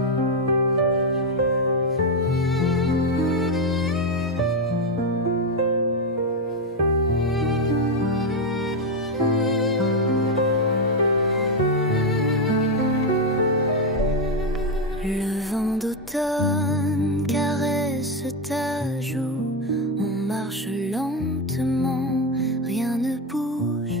Le vent d'automne caresse ta joue, on marche lentement, rien ne bouge,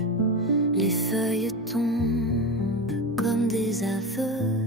les feuilles tombent comme des aveux,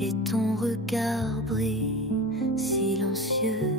et ton regard brille silencieux.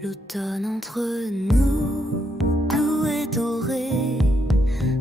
L'automne entre nous, doux et doré,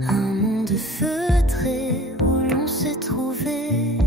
un monde feutré où l'on s'est trouvé.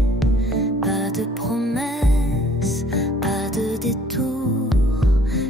Pas de promesses, pas de détour,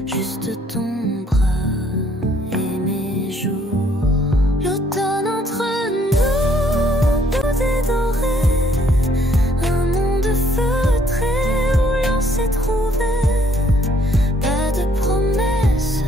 juste ton bras et mes jours. L'automne entre nous, doux et doré, un monde feutré où l'on s'est trouvé. Pas de promesses,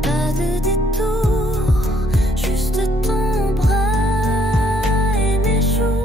pas de détour, juste ton bras et mes jours.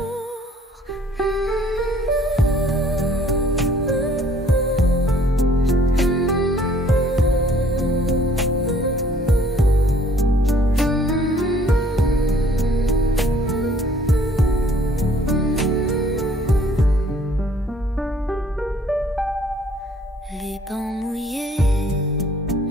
Les bancs mouillés,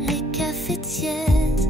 les cafés tièdes,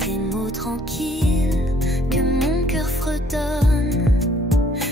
des mots tranquilles que mon cœur fredonne.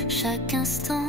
Chaque instant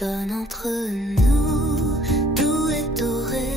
L'automne entre nous, doux et doré,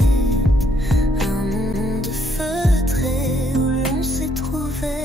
un monde feutré où l'on s'est trouvé.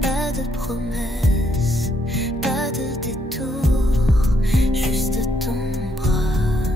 Pas de promesses, pas de détour, juste ton bras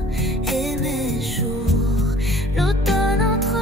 et mes jours. L'automne entre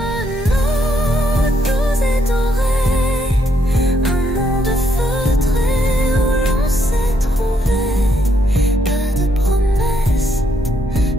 nous, doux et doré, un monde feutré où l'on s'est trouvé. Pas de promesses,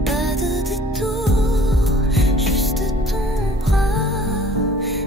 pas de détour, juste ton bras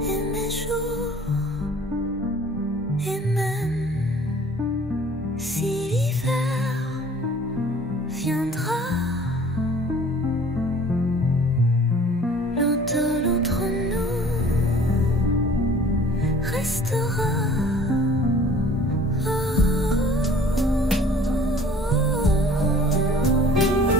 et mes jours. Et même si l'hiver viendra, l'automne entre nous restera.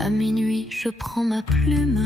À minuit, je prends ma plume.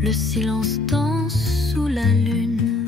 Le silence danse sous la lune.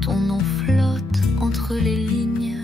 Ton nom flotte entre les lignes,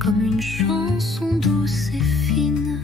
comme une chanson douce et fine.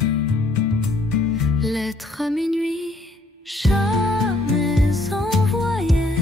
Lettre à minuit, jamais envoyée.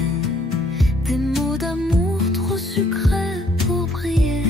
Des mots d'amour trop sucrés pour briller.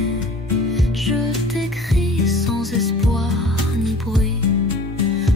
Je t'écris sans espoir ni bruit,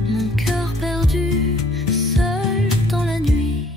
mon cœur perdu, seul dans la nuit.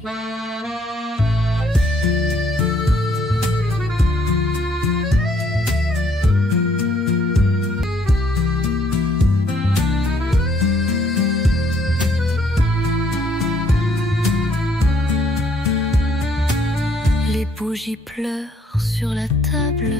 Les bougies pleurent sur la table,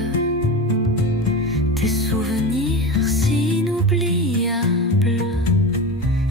tes souvenirs si inoubliables.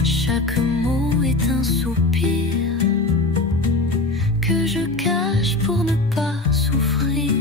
Chaque mot est un soupir que je cache pour ne pas souffrir.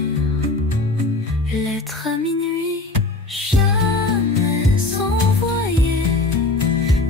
Lettre à minuit, jamais envoyée.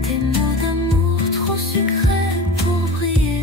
Des mots d'amour trop sucrés pour briller.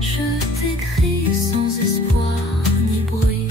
Je t'écris sans espoir ni bruit,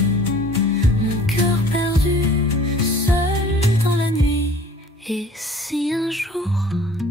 mon cœur perdu, seul dans la nuit. Et si un jour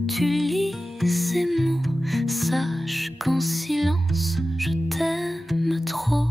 tu lis ces mots, sache qu'en silence je t'aime trop.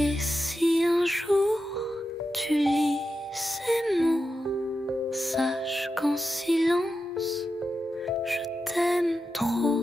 Et si un jour tu lis ces mots, sache qu'en silence je t'aime trop.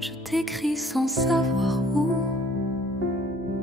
Je t'écris sans savoir où,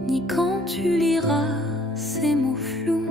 ni quand tu liras ces mots flous.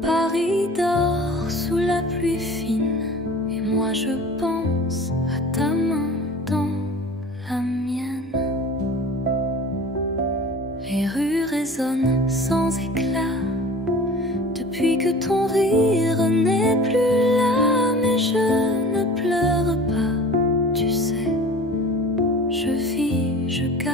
Paris dort sous la pluie fine, et moi je pense à ta main dans la mienne.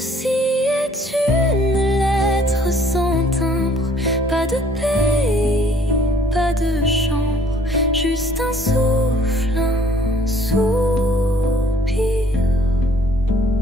Ceci est une lettre sans timbre, pas de pays, pas de chambre, juste un souffle, un soupir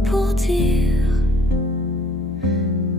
pour dire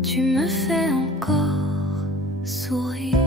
tu me fais encore sourire.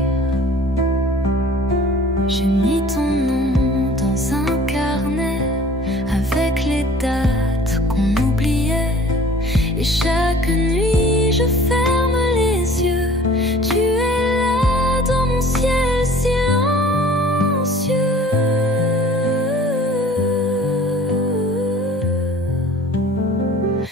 J'ai mis ton nom dans un carnet avec les dates qu'on oubliait. Et chaque nuit je ferme les yeux, tu es là dans mon ciel silencieux.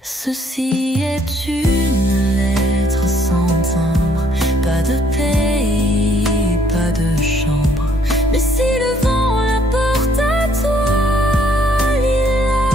Ceci est une lettre sans timbre, pas de pays, pas de chambre. Mais si le vent la porte à toi, Lila,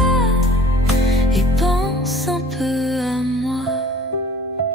et pense un peu à moi,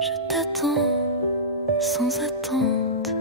je t'attends sans attente,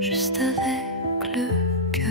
juste avec le cœur.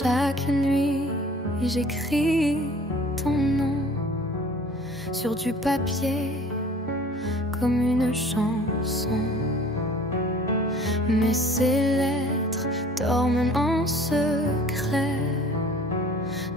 Chaque nuit, j'écris ton nom sur du papier comme une chanson. Mais ces lettres dorment en secret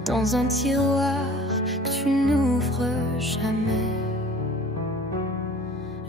dans un tiroir que tu n'ouvres jamais.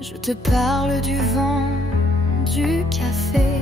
Je te parle du vent, du café,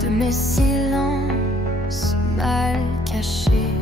de mes silences mal cachés,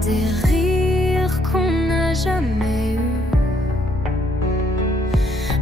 des rires qu'on n'a jamais eus,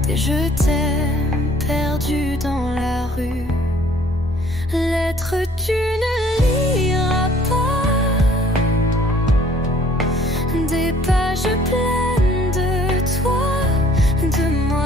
des je t'aime perdus dans la rue. Lettres tu ne liras pas, des pages pleines de toi, de moi.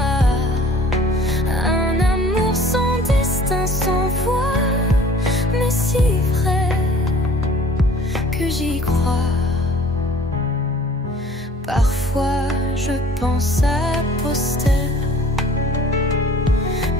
Sans voix, mais si vrai que j'y crois. Parfois je pense à poster,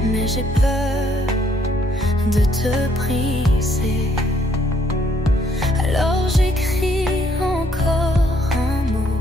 mais j'ai peur de te briser. Alors j'écris encore un mot,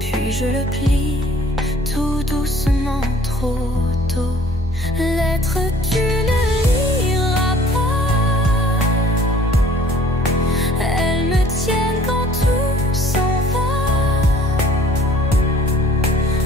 puis je le plie tout doucement trop tôt. Lettres tu ne liras pas, elles me tiennent quand tout s'en va.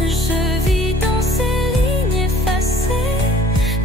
Je vis dans ces lignes effacées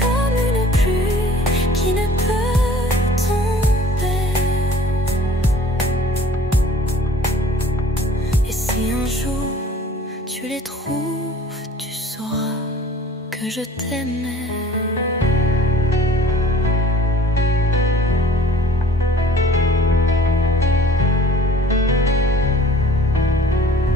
comme une pluie qui ne peut tomber. Et si un jour tu les trouves, tu sauras que je t'aimais.